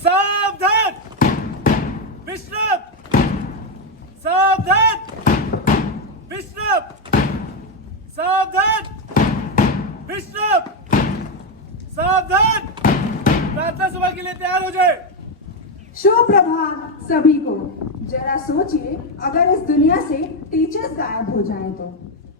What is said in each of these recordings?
सावधान, विश्राम, सावधान, विश्राम, सावधान, विश्राम, सावधान। प्रार्थना सभा के लिए तैयार हो जाए। शुभ प्रभात सभी को। जरा सोचिए, अगर इस दुनिया से टीचर्स गायब हो जाएं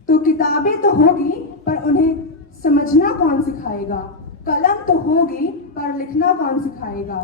तो किताबें तो होगी पर उन्हें समझना कौन सिखाएगा? कलम तो होगी पर लिखना कौन सिखाएगा?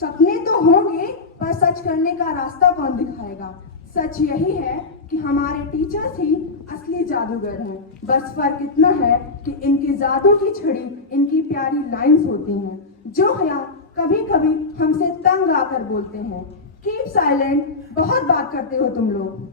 सपने तो होंगे पर सच करने का रास्ता कौन दिखाएगा? सच यही है कि हमारे टीचर्स ही असली जादूगर हैं। बस फर्क इतना है कि इनकी जादू की छड़ी, इनकी प्यारी लाइंस होती हैं जो या कभी कभी हमसे तंग आकर बोलते हैं, कीप साइलेंट, बहुत बात करते हो तुम लोग,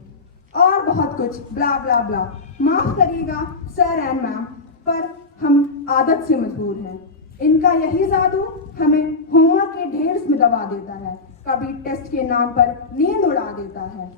और बहुत कुछ ब्ला ब्ला ब्ला। माफ करिएगा सर एंड मैम, पर हम आदत से मजबूर हैं। इनका यही जादू हमें होमवर्क के ढेर में दबा देता है, कभी टेस्ट के नाम पर नींद उड़ा देता है,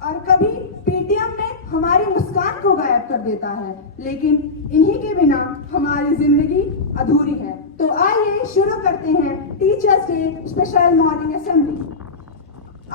और कभी पीटीएम में हमारी मुस्कान को गायब कर देता है। लेकिन इन्हीं के बिना हमारी जिंदगी अधूरी है। तो आइए शुरू करते हैं teachers day special morning assembly.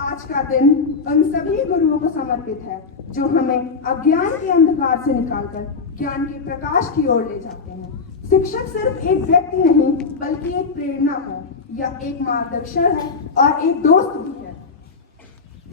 आज का दिन उन सभी गुरुओं को समर्पित है जो हमें अज्ञान के अंधकार से निकालकर ज्ञान के प्रकाश की ओर ले जाते हैं। शिक्षक सिर्फ एक व्यक्ति नहीं बल्कि एक प्रेरणा है, या एक मार्गदर्शन है और एक दोस्त भी है।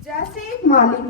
जैसे एक माली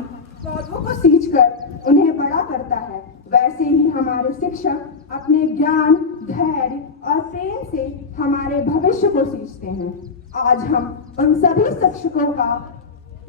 पौधों को सींचकर उन्हें बड़ा करता है, वैसे ही हमारे शिक्षक अपने ज्ञान, धैर्य और प्रेम से हमारे भविष्य को सींचते हैं। आज हम उन सभी शिक्षकों का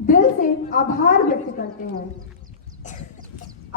दिल से आभार व्यक्त करते हैं।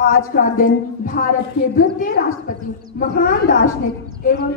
आज का दिन भारत के द्वितीय राष्ट्रपति, महान दार्शनिक एवं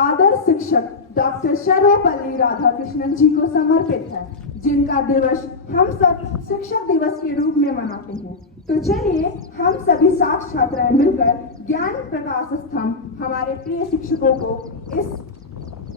आदर्श शिक्षक डॉक्टर सर्वपल्ली राधाकृष्णन जी को समर्पित है, जिनका दिवस हम सब शिक्षक दिवस के रूप में मनाते हैं। तो चलिए हम सभी साथ छात्राएं मिलकर ज्ञान प्रकाश स्तंभ हमारे प्रिय शिक्षकों को इस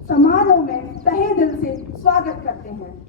समारोह में तहे दिल से स्वागत करते हैं।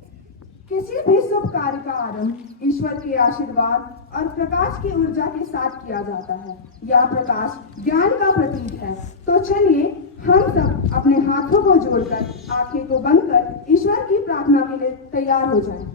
किसी भी शुभ कार्य का आरंभ ईश्वर के आशीर्वाद और प्रकाश की ऊर्जा के साथ किया जाता है। यह प्रकाश ज्ञान का प्रतीक है। तो चलिए हम सब अपने हाथों को जोड़कर, आंखें को बंद कर ईश्वर की प्रार्थना के लिए तैयार हो जाएं।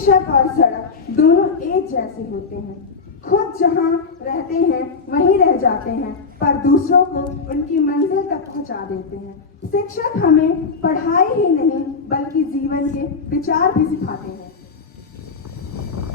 शिक्षक और सड़क दोनों एक जैसे होते हैं। खुद जहाँ रहते हैं वहीं रह जाते हैं, पर दूसरों को उनकी मंजिल तक पहुँचा देते हैं। शिक्षक हमें पढ़ाई ही नहीं बल्कि जीवन के विचार भी सिखाते हैं,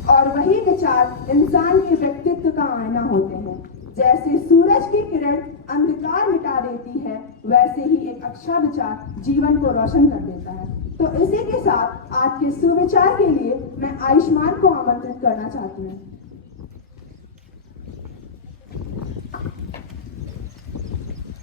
और वही विचार इंसान के व्यक्तित्व का आईना होते हैं। जैसे सूरज की किरण अंधकार मिटा देती है, वैसे ही एक अच्छा विचार जीवन को रोशन कर देता है। तो इसी के साथ आज के सुविचार के लिए मैं आयुष्मान को आमंत्रित करना चाहती हूँ।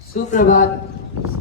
सुप्रभात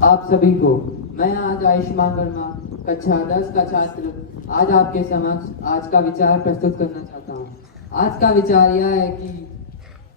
आप सभी को। मैं आज आयुष्मान वर्मा कक्षा 10 का छात्र आज आपके समक्ष आज का विचार प्रस्तुत करना चाहता हूँ। आज का विचार यह है कि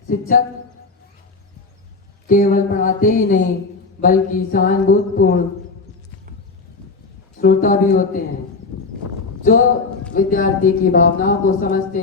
शिक्षक केवल पढ़ाते ही नहीं बल्कि सहानुभूतिपूर्ण श्रोता भी होते हैं, जो विद्यार्थी की भावनाओं को समझते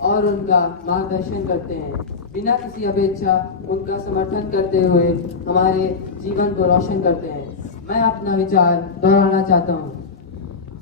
और उनका मार्गदर्शन करते हैं। बिना किसी अपेक्षा उनका समर्थन करते हुए हमारे जीवन को रोशन करते हैं। मैं अपना विचार दोहराना चाहता हूँ।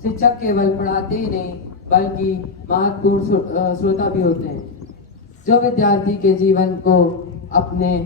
शिक्षक केवल पढ़ाते ही नहीं बल्कि महत्वपूर्ण श्रोता भी होते हैं, जो विद्यार्थी के जीवन को अपने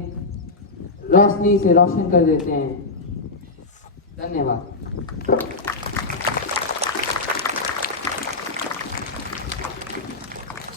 रोशनी से रोशन कर देते हैं। धन्यवाद।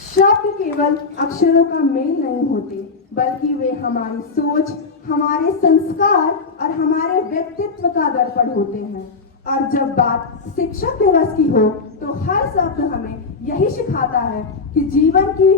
शब्द केवल अक्षरों का मेल नहीं होते, बल्कि वे हमारी सोच, हमारे संस्कार और हमारे व्यक्तित्व का दर्पण होते हैं। और जब बात शिक्षक दिवस की हो तो हर शब्द हमें यही सिखाता है कि जीवन की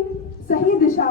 सही दिशा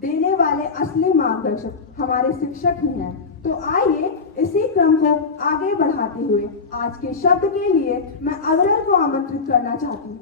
देने वाले असली मार्गदर्शक हमारे शिक्षक ही हैं। तो आइए इसी क्रम को आगे बढ़ाते हुए आज के शब्द के लिए मैं अविरल को आमंत्रित करना चाहती हूँ।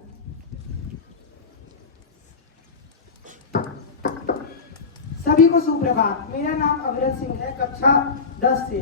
सभी को सुप्रभात। मेरा नाम अविरल सिंह है, कक्षा 10 से।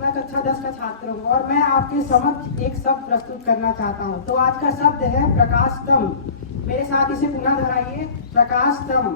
मैं कक्षा 10 का छात्र हूँ और मैं आपके समक्ष एक शब्द प्रस्तुत करना चाहता हूँ। तो आज का शब्द है प्रकाश स्तंभ। मेरे साथ इसे पुनः दोहराइए, प्रकाश स्तंभ।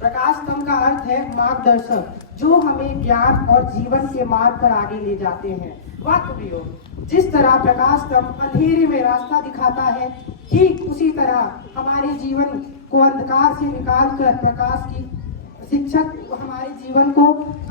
प्रकाश स्तंभ का अर्थ है मार्गदर्शक, जो हमें ज्ञान और जीवन के मार्ग पर आगे ले जाते हैं। वाक्य प्रयोग। जिस तरह प्रकाश स्तंभ अंधेरे में रास्ता दिखाता है, ठीक उसी तरह हमारे जीवन को अंधकार से निकालकर प्रकाश की शिक्षक हमारे जीवन को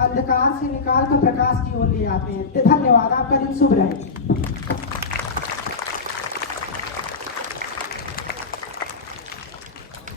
अंधकार से निकालकर प्रकाश की ओर ले आते हैं। धन्यवाद। आपका दिन शुभ रहे।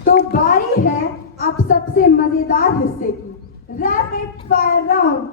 तो बारी है अब सबसे मजेदार हिस्से की, रैपिड फायर राउंड।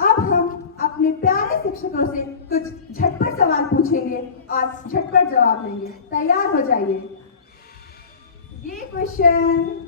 अब हम अपने प्यारे शिक्षकों से कुछ झटपट सवाल पूछेंगे और झटपट जवाब देंगे। तैयार हो जाइए। ये क्वेश्चन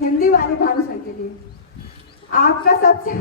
हिंदी वाले भानु सर के लिए। आपका सबसे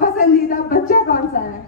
पसंदीदा बच्चा कौन सा है?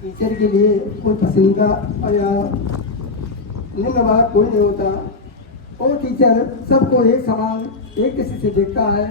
टीचर के लिए कोई पसंदीदा या निम्न वाला कोई नहीं होता। वो टीचर सबको एक समान एक किसी से देखता है।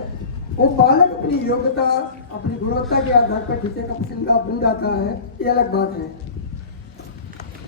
वो बालक अपनी योग्यता, अपनी गुणवत्ता के आधार पर टीचर का पसंदीदा बन जाता है, ये अलग बात है।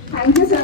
Thank you sir.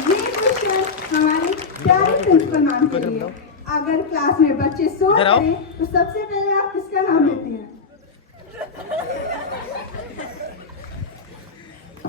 ये क्वेश्चन हमारे प्यारे प्रिंसिपल मैम के लिए। अगर क्लास में बच्चे सो रहे हैं तो सबसे पहले आप किसका नाम लेती हैं?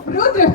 रुद्र।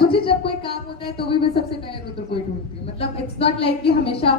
मुझे जब कोई काम होता है तो भी मैं सबसे पहले रुद्र को ही ढूंढती हूँ। मतलब इट्स नॉट लाइक कि हमेशा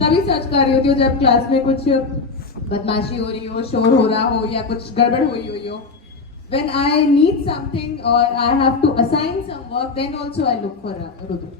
तभी सर्च कर रही होती हूँ जब क्लास में कुछ बदमाशी हो रही हो, शोर हो रहा हो या कुछ गड़बड़ हुई हो। When I need something or I have to assign some work, then also I look for Rudra.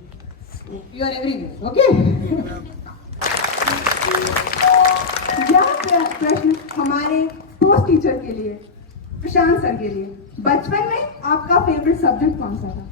You are everywhere, okay? यह प्रश्न हमारे पोस्ट टीचर के लिए, प्रशांत सर के लिए। बचपन में आपका फेवरेट सब्जेक्ट कौन सा था?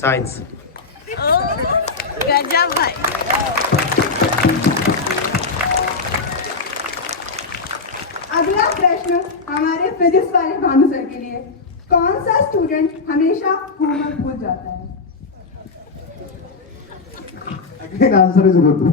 साइंस। गजब भाई। अगला प्रश्न हमारे फिजिक्स वाले भानु सर के लिए। कौन सा स्टूडेंट हमेशा होमवर्क भूल जाता है? Again, answer is Rudra.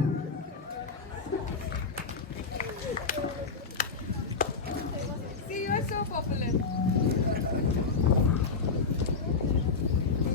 See, you are so popular.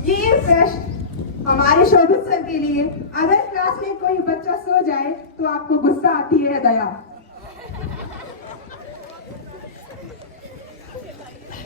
ये प्रश्न हमारे शोभित सर के लिए। अगर क्लास में कोई बच्चा सो जाए तो आपको गुस्सा आती है या दया?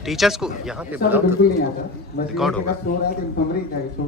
टीचर्स को यहाँ पे सर बुलाओ बिल्कुल नहीं आता, बस रिकॉर्ड ये होगा। सो रहा है तो इन्फॉर्मरी था कि सो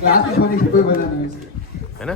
क्लास में सोने की कोई वजह नहीं है इसकी। है ना।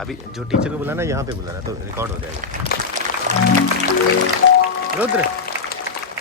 अभी जो टीचर को बुलाना यहाँ पे बुलाना तो रिकॉर्ड हो जाएगा। रुद्र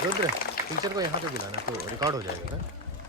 रुद्र टीचर को यहाँ पे बुलाना तो रिकॉर्ड हो जाएगा ना।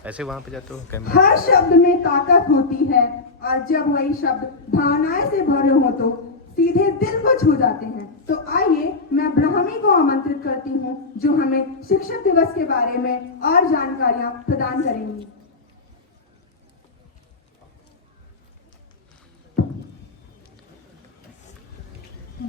ऐसे वहाँ पे जाते हो कैमरा। हर शब्द में ताकत होती है और जब वही शब्द भावनाएं से भरे हो तो सीधे दिल को छू जाते हैं। तो आइए मैं ब्राह्मी को आमंत्रित करती हूँ जो हमें शिक्षक दिवस के बारे में और जानकारियां प्रदान करेंगी।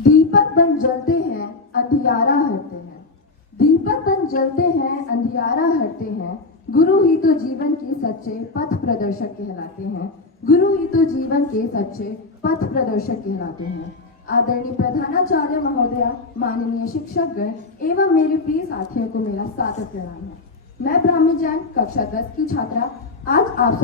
दीपक बन जलते हैं अंधियारा हटते हैं, दीपक बन जलते हैं अंधियारा हटते हैं। गुरु ही तो जीवन के सच्चे पथ प्रदर्शक कहलाते हैं, गुरु ही तो जीवन के सच्चे पथ प्रदर्शक कहलाते हैं। आदरणीय प्रधानाचार्य महोदया, माननीय शिक्षकगण एवं मेरे प्रिय साथियों को मेरा सादर प्रणाम है। मैं ब्राह्मी जैन कक्षा 10 की छात्रा आज आप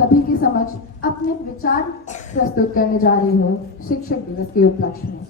सभी के समक्ष अपने विचार प्रस्तुत करने जा रही हूँ शिक्षक दिवस के उपलक्ष्य में।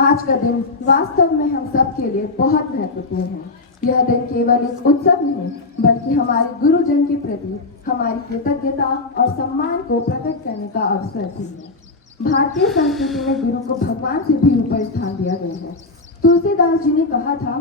आज का दिन वास्तव में हम सब के लिए बहुत महत्वपूर्ण है। यह दिन केवल एक उत्सव नहीं बल्कि हमारे गुरुजन के प्रति हमारी कृतज्ञता और सम्मान को प्रकट करने का अवसर भी है। भारतीय संस्कृति में गुरु को भगवान से भी ऊपर स्थान दिया गया है। तुलसीदास जी ने कहा था,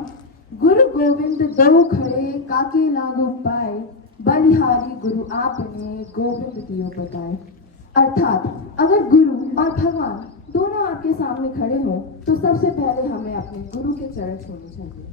गुरु गोविंद दो खड़े काके लागू पाए, बलिहारी गुरु आपने गोविंद दियो बताए। अर्थात अगर गुरु और भगवान दोनों आपके सामने खड़े हों तो सबसे पहले हमें अपने गुरु के चरण छूने चाहिए,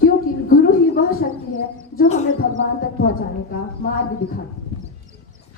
क्योंकि गुरु ही वह शक्ति है जो हमें भगवान तक पहुंचाने का मार्ग दिखाती है।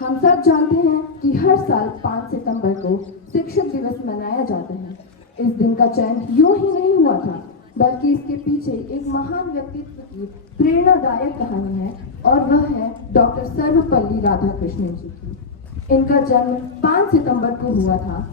हम सब जानते हैं कि हर साल 5 सितंबर को शिक्षक दिवस मनाया जाता है। इस दिन का चयन यूं ही नहीं हुआ था बल्कि इसके पीछे एक महान व्यक्तित्व की प्रेरणादायक कहानी है और वह है डॉक्टर सर्वपल्ली राधाकृष्णन जी की। इनका जन्म 5 सितंबर को हुआ था।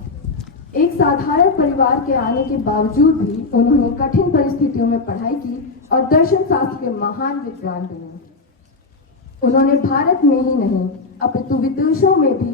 एक साधारण परिवार के आने के बावजूद भी उन्होंने कठिन परिस्थितियों में पढ़ाई की और दर्शन शास्त्र के महान विद्वान बने। उन्होंने भारत में ही नहीं अपितु विदेशों में भी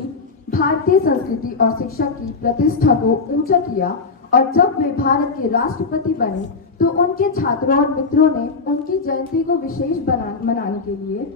भारतीय संस्कृति और शिक्षा की प्रतिष्ठा को ऊंचा किया और जब वे भारत के राष्ट्रपति बने तो उनके छात्रों और मित्रों ने उनकी जयंती को विशेष मनाने के लिए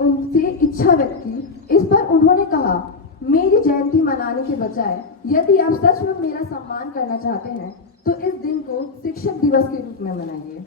उनसे इच्छा व्यक्त की। इस पर उन्होंने कहा, मेरी जयंती मनाने के बजाय यदि आप सच में मेरा सम्मान करना चाहते हैं तो इस दिन को शिक्षक दिवस के रूप में मनाइए।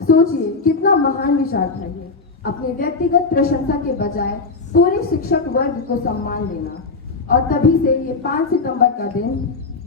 सोचिए कितना महान विचार था ये, अपनी व्यक्तिगत प्रशंसा के बजाय पूरे शिक्षक वर्ग को सम्मान देना। और तभी से ये 5 सितंबर का दिन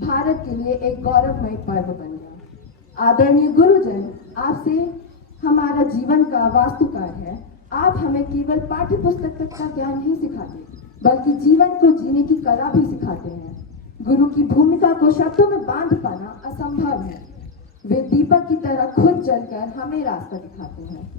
भारत के लिए एक गौरवमय पर्व बन गया। आदरणीय गुरुजन, आपसे हमारा जीवन का वास्तुकार है। आप हमें केवल पाठ्य पुस्तक तक का ज्ञान नहीं सिखाते बल्कि जीवन को जीने की कला भी सिखाते हैं। गुरु की भूमिका को शब्दों में बांध पाना असंभव है। वे दीपक की तरह खुद जलकर हमें रास्ता दिखाते हैं।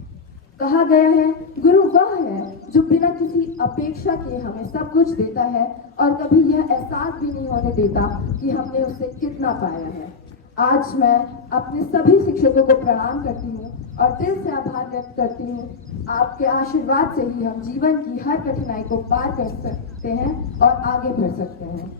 कहा गया है, गुरु वह है जो बिना किसी अपेक्षा के हमें सब कुछ देता है और कभी यह एहसास भी नहीं होने देता कि हमने उससे कितना पाया है। आज मैं अपने सभी शिक्षकों को प्रणाम करती हूँ और दिल से आभार व्यक्त करती हूँ। आपके आशीर्वाद से ही हम जीवन की हर कठिनाई को पार कर सकते हैं और आगे बढ़ सकते हैं।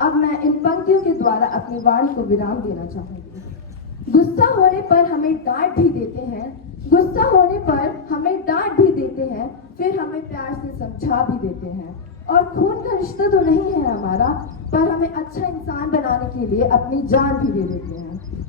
अब मैं इन पंक्तियों के द्वारा अपनी वाणी को विराम देना चाहूंगी। गुस्सा होने पर हमें डांट भी देते हैं, गुस्सा होने पर हमें डांट भी देते हैं, फिर हमें प्यार से समझा भी देते हैं। और खून का रिश्ता तो नहीं है हमारा, पर हमें अच्छा इंसान बनाने के लिए अपनी जान भी दे देते हैं।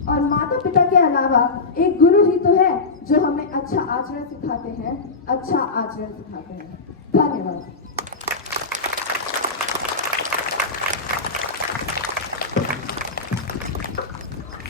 और माता पिता के अलावा एक गुरु ही तो है जो हमें अच्छा आचरण सिखाते हैं, अच्छा आचरण सिखाते हैं। धन्यवाद।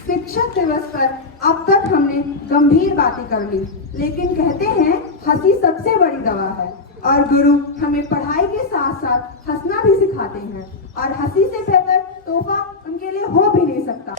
शिक्षक दिवस पर अब तक हमने गंभीर बातें कर ली, लेकिन कहते हैं हंसी सबसे बड़ी दवा है और गुरु हमें पढ़ाई के साथ साथ हंसना भी सिखाते हैं और हंसी से बेहतर तोहफा उनके लिए हो भी नहीं सकता।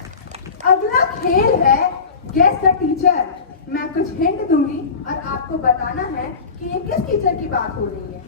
अगला खेल है गेस द टीचर। मैं कुछ हिंट दूंगी और आपको बताना है कि ये किस टीचर की बात हो रही है।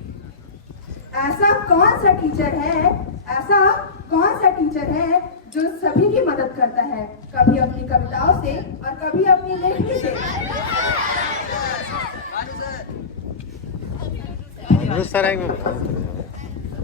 ऐसा कौन सा टीचर है, ऐसा कौन सा टीचर है जो सभी की मदद करता है, कभी अपनी कविताओं से और कभी अपनी लेखनी से। सर आएंगे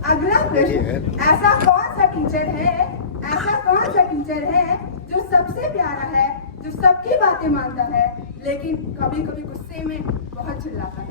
अगला प्रश्न, ऐसा कौन सा टीचर है, ऐसा कौन सा टीचर है जो सबसे प्यारा है, जो सबकी बातें मानता है, लेकिन कभी कभी गुस्से में बहुत चिल्लाता है।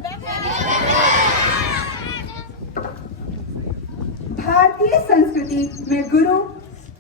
भारतीय संस्कृति में गुरु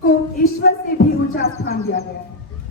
को ईश्वर से भी ऊंचा स्थान दिया गया है।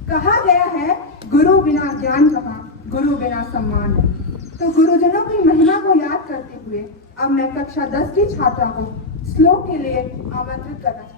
कहा गया है, गुरु बिना ज्ञान कहाँ, गुरु बिना सम्मान नहीं। तो गुरुजनों की महिमा को याद करते हुए अब मैं कक्षा 10 की छात्रा को श्लोक के लिए आमंत्रित करना चाहती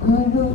हूँ।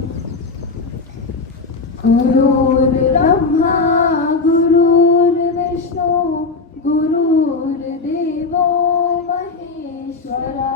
गुरुर्ब्रह्मा गुरुर्विष्णु गुरुर्देवो महेश्वरा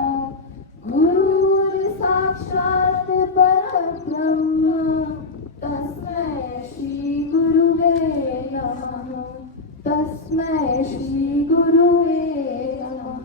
गुरुर्साक्षात् परब्रह्म तस्मै श्री गुरुवे नमः तस्मै श्री गुरुवे नमः।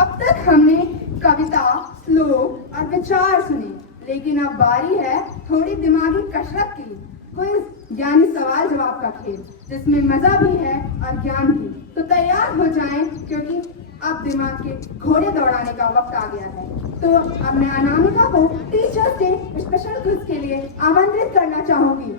अब तक हमने कविता, श्लोक और विचार सुने, लेकिन अब बारी है थोड़ी दिमागी कसरत की, क्विज यानी सवाल जवाब का खेल, जिसमें मजा भी है और ज्ञान भी। तो तैयार हो जाएं, क्योंकि अब दिमाग के घोड़े दौड़ाने का वक्त आ गया है। तो अब मैं अनामिका को टीचर्स डे स्पेशल क्विज के लिए आमंत्रित करना चाहूंगी।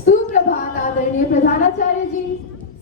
सुप्रभात आदरणीय प्रधानाचार्य जी,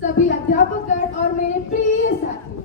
सभी अध्यापकगण और मेरे प्रिय साथियों।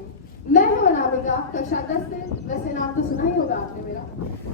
मैं हूं अनामिका, कक्षा 10 से। वैसे नाम तो सुना ही होगा आपने मेरा,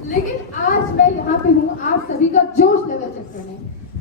लेकिन आज मैं यहाँ पे हूँ आप सभी का जोश लेवल चेक करने,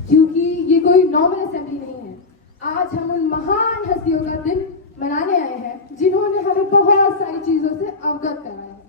क्योंकि ये कोई नॉर्मल असेंबली नहीं है। आज हम उन महान हस्तियों का दिन मनाने आए हैं जिन्होंने हमें बहुत सारी चीजों से अवगत कराया है।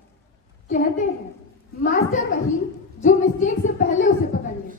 कहते हैं मास्टर वही जो मिस्टेक से पहले उसे पकड़ ले,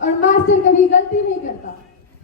और मास्टर कभी गलती नहीं करता।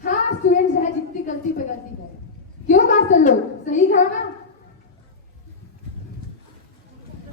हाँ, स्टूडेंट्स है जितनी गलती पे गलती करे। क्यों मास्टर लोग, सही कहा ना?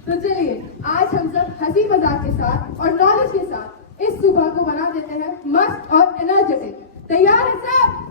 तो चलिए आज हम सब हंसी मजाक के साथ और नॉलेज के साथ इस सुबह को बना देते हैं मस्त और एनर्जेटिक। तैयार है सब?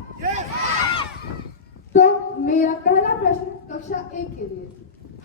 तो मेरा पहला प्रश्न कक्षा 1 के लिए,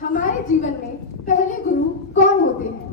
हमारे जीवन में पहले गुरु कौन होते हैं?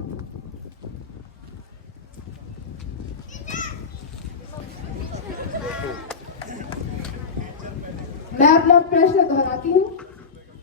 मैं अपना प्रश्न दोहराती हूँ,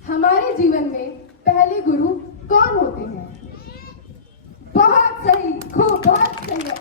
हमारे जीवन में पहले गुरु कौन होते हैं? बहुत सही, खूब, बहुत सही है।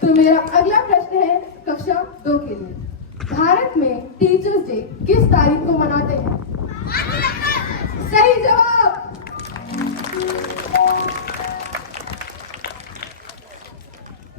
तो मेरा अगला प्रश्न है कक्षा 2 के लिए, भारत में टीचर्स डे किस तारीख को मनाते हैं? सही जवाब।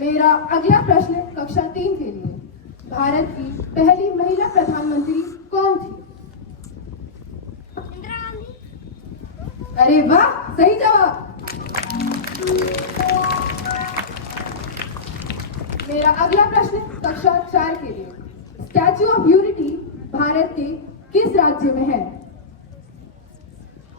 मेरा अगला प्रश्न कक्षा 3 के लिए, भारत की पहली महिला प्रधानमंत्री कौन थी? अरे वाह, सही जवाब। मेरा अगला प्रश्न कक्षा 4 के लिए, स्टैच्यू ऑफ यूनिटी भारत के किस राज्य में है?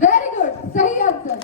वेरी गुड, सही आंसर।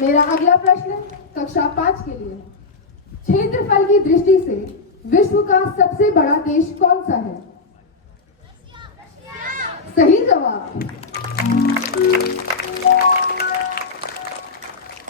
मेरा अगला प्रश्न कक्षा 5 के लिए, क्षेत्रफल की दृष्टि से विश्व का सबसे बड़ा देश कौन सा है? सही जवाब।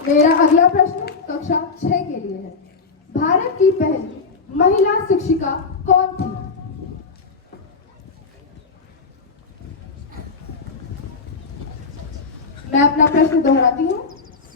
मेरा अगला प्रश्न कक्षा 6 के लिए है, भारत की पहली महिला शिक्षिका कौन थी? मैं अपना प्रश्न दोहराती हूँ,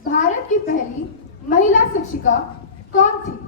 भारत की पहली महिला शिक्षिका कौन थी?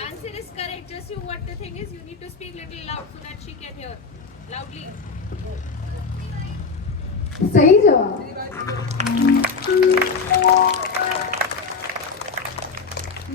Answer is correct. Just you, what the thing is, you need to speak little loud so that she can hear loudly. सही जवाब।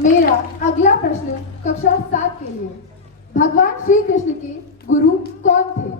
मेरा अगला प्रश्न कक्षा 7 के लिए। भगवान श्री कृष्ण के गुरु कौन थे?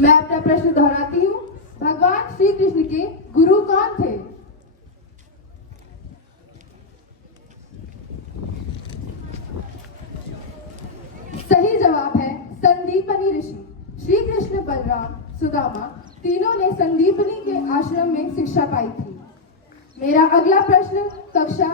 मैं अपना प्रश्न दोहराती हूँ। भगवान श्री कृष्ण के गुरु कौन थे? सही जवाब है संदीपनी ऋषि। श्री कृष्ण, बलराम, सुदामा तीनों ने संदीपनी के आश्रम में शिक्षा पाई थी। मेरा अगला प्रश्न कक्षा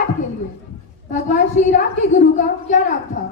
8 के लिए। भगवान श्री राम के गुरु का क्या नाम था?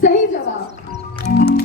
सही जवाब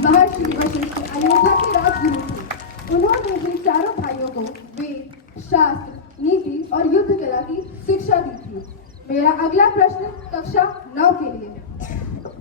महर्षि वशिष्ठ अयोध्या के राजगुरु थे। उन्होंने ही चारों भाइयों को वेद, शास्त्र, नीति और युद्ध कला की शिक्षा दी थी। मेरा अगला प्रश्न कक्षा 9 के लिए।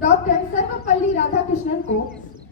डॉक्टर सर्वपल्ली राधाकृष्णन को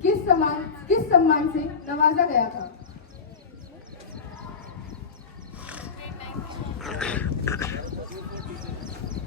किस सम्मान से नवाजा गया था?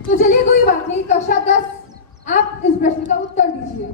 तो चलिए कोई बात नहीं, कक्षा 10 आप इस प्रश्न का उत्तर दीजिए।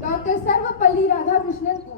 डॉक्टर सर्वपल्ली राधाकृष्णन को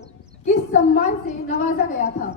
किस सम्मान से नवाजा गया था?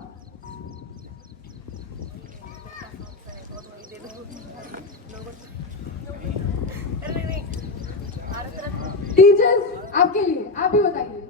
टीचर्स आपके लिए, आप भी बताइए।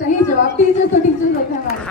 सही जवाब। टीचर्स तो टीचर्स होते हैं हमारे।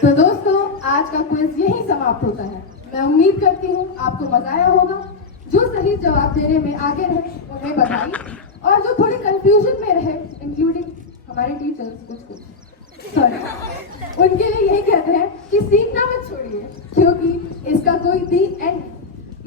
तो दोस्तों, आज का क्विज यहीं समाप्त होता है। मैं उम्मीद करती हूँ आपको मजा आया होगा। जो सही जवाब देने में आगे रहे उन्हें बधाई, और जो थोड़े कंफ्यूजन में रहे, इंक्लूडिंग हमारे टीचर्स कुछ सॉरी, उनके लिए यही कहते हैं कि सीखना मत छोड़िए, क्योंकि इसका कोई दी एंड।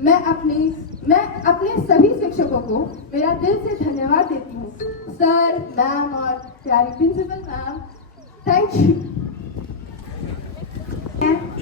मैं अपने सभी शिक्षकों को मेरा दिल से धन्यवाद देती हूँ। सर, मैम और प्यारी principal ma'am, thank you.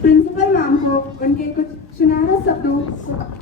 Principal ma'am को उनके कुछ सुनहरा शब्दों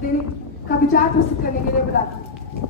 देने का विचार प्रस्तुत करने के लिए बुलाती हूँ।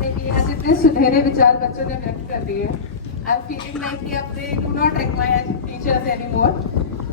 देखिए, आज इतने सुनहरे विचार बच्चों ने व्यक्त कर दिए। आई एम फीलिंग लाइक कि अब they do not require teachers anymore,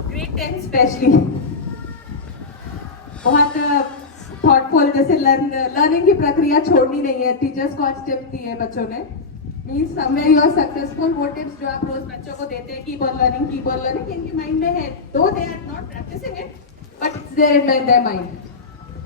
grade 10 specially. बहुत थॉटफुल, जैसे लर्निंग की प्रक्रिया छोड़नी नहीं है। टीचर्स को आज टिप दी है बच्चों ने, means somewhere you are successful. वो टिप्स जो आप रोज बच्चों को देते हैं, कीप ऑन लर्निंग, इनके माइंड में है, though they are not practising it, but it's there in their mind,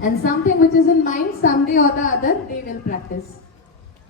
and something which is in mind, someday or the other they will practice.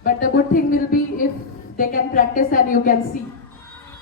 But the good thing will be if they can practice and you can see,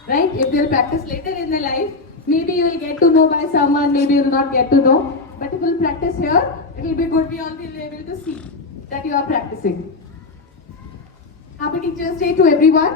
right? If they'll practice later in their life, maybe you will get to know by someone, maybe you will not get to know, but if you'll practice here, it will be good. We all will be able to see that you are practicing. Happy Teachers Day to everyone.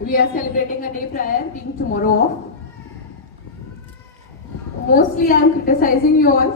We are celebrating a day prior, being tomorrow off. Mostly I am criticizing you all.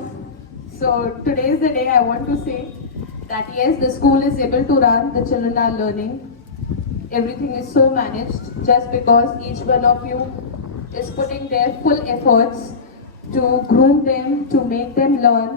So today is the day I want to say that yes, the school is able to run, the children are learning. Everything is so managed just because each one of you is putting their full efforts to groom them, to make them learn,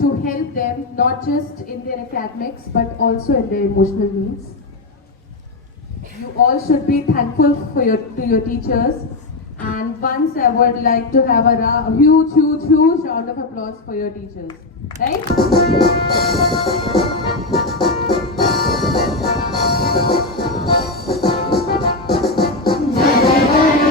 to help them not just in their academics but also in their emotional needs. You all should be thankful to your teachers, and once I would like to have a huge round of applause for your teachers, right?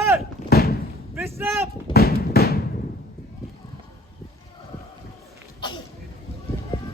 सावधान विश्राम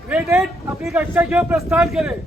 grade 8 अपनी कक्षा की ओर प्रस्थान करें।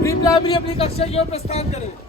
Pre primary अपनी कक्षा की ओर प्रस्थान करें।